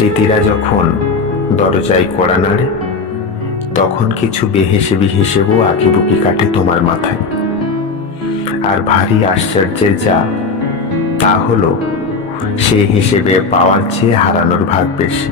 স্মৃতিরা যখন দরজায় কড়া নাড়ে, তখন কিছু বেহিসেবি হিসেবও আঁকিবুকি কাটে তোমার মাথায়। আর ভারী আশ্চর্যের যা তা হলো, সেই হিসেবে পাওয়ার চেয়ে হারানোর ভাগ বেশি,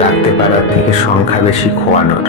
ডাকতে পারার থেকে সংখ্যা বেশি খোয়ানোর।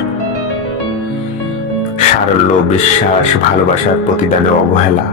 সারল্য, বিশ্বাস, ভালোবাসার প্রতিদানে অবহেলা,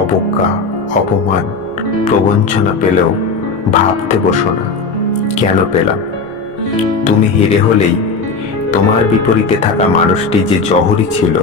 অবজ্ঞা, অপমান, প্রবঞ্চনা পেলেও ভাবতে বসো না কেন পেলাম। তুমি হিরে হলেই তোমার বিপরীতে থাকা মানুষটি যে জহরি ছিল,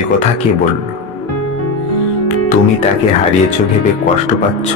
এ কথা কে বলল? তুমি তাকে হারিয়েছ ভেবে কষ্ট পাচ্ছ,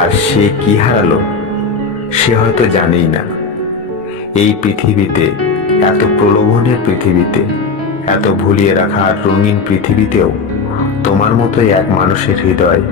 আর সে কি হারালো সে হয়তো জানেই না। এই পৃথিবীতে, এত প্রলোভনের পৃথিবীতে, এত ভুলিয়ে রাখা আর রঙিন পৃথিবীতেও তোমার মতোই এক মানুষের হৃদয়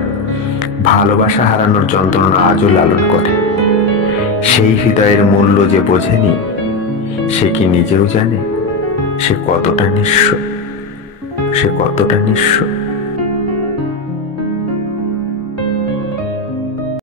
ভালোবাসা হারানোর যন্ত্রণা আজও লালন করে। সেই হৃদয়ের মূল্য যে বোঝেনি, সে কি নিজেও জানে সে কতটা নিঃস্ব, সে কতটা নিঃস্ব।